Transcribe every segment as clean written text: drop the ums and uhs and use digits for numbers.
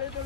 Ayan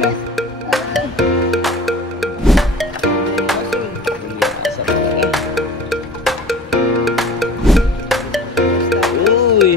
na. Uy.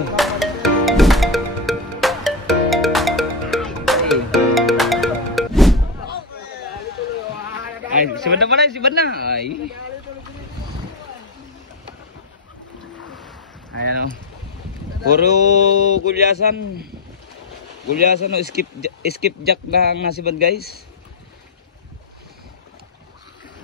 Ay, sibad na pala, sibad na. Ay. Ayan o. Puro gulyasan. Gulyasan o skip jack na ang nasibad guys.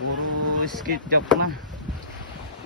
Puro skip jack na.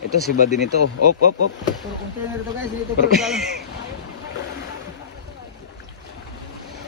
Ito sibad din ito. Op. Puro container ito guys. Ito puro kala.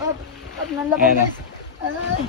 Op. At nanlaban guys. Ay.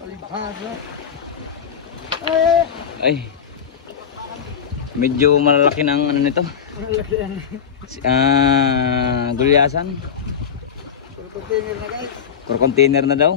Palibhasa. Ay. Medyo malalaki ng ano nito. Gulyasan. Puro container na guys. Puro container na daw.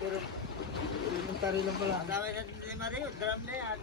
Pero elementary lang pala. Dami na din Mario, drum na yan.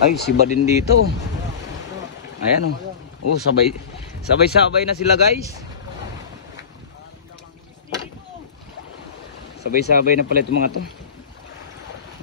Ay, siba din dito. Ayan oh. Oh, sabay-sabay na sila guys. Sabay-sabay na pala itong mga to.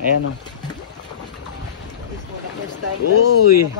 Ayan o. Uy.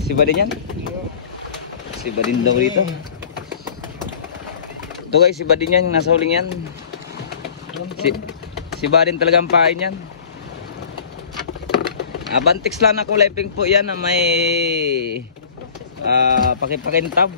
Siba din yan? Siba din daw dito. Ito guys, siba din yan. Nasa huling yan. Siba din talagang pain yan. Bantix lang na kulay pink po yan na may pakipakintab.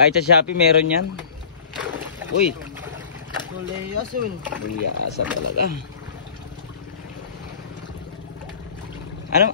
Kahit sa Shopee meron yan. Uy. Kulay asul. Buliasan talaga.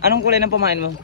Anong kulay ng pamain mo?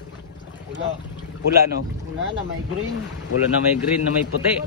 Pula. Pula no? Pula na may green. Pula na may green na may puti.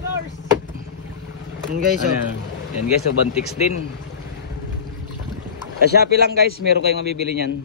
Yan guys. Yan guys, so bantix din. Sa Shopee lang guys, meron kayong mabibili niyan.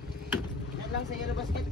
Yan lang sa yellow basket.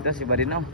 Ito si Badin oh.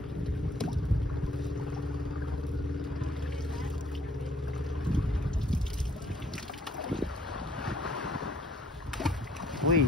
Uy.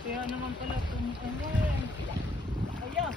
Kaya naman pala tumutuloy. Ayan.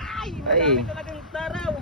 Ay, madami talagang taraw.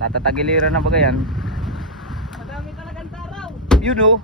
Natatagiliran na ba yan? Madami talagang taraw. You know.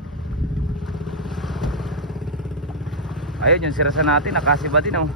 Ayun yung sirasan natin, nakasiba din oh.